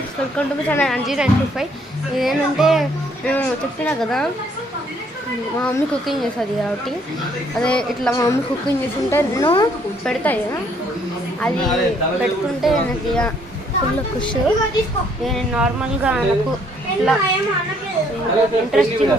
Guys welcome to my channel NG95. ఇదేంటంటే నేను చెప్పినా కదా మా మమ్మీ కుకింగ్ చేస్తుంది కాబట్టి అదే ఇట్లా మా మమ్మీ కుకింగ్ చేస్తుంటే నేను పెడతాయి కదా, అది పెడుతుంటే నాకు ఫుల్ ఖుషి. నేను నార్మల్గా నాకు ఇట్లా ఇంట్రెస్టింగ్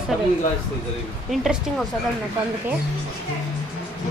వస్తుంది నాకు.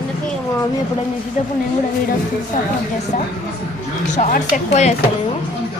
అందుకే మా మమ్మీ ఎప్పుడైనా చేసేటప్పుడు నేను కూడా వీడియోస్ తీసి అప్లోడ్ చేస్తాను. షార్ట్స్ ఎక్కువ చేస్తాను, నేను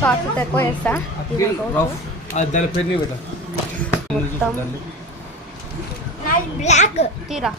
షార్ట్స్ ఎక్కువ చేస్తా. మొత్తం బ్లాక్ తీరా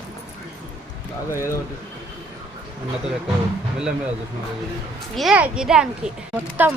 గిదానికి మొత్తం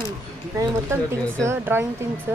థింగ్స్, డ్రాయింగ్ థింగ్స్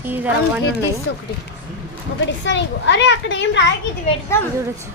సీజర్ అవన్నీ ఒకటి ఇస్తా నీకు. అరే అక్కడ ఏం రాయకి ఇది పెడతాం చూడొచ్చు.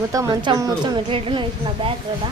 మొత్తం మంచం మొత్తం ఎట్లా వేసిన బ్యాగ్ కదా.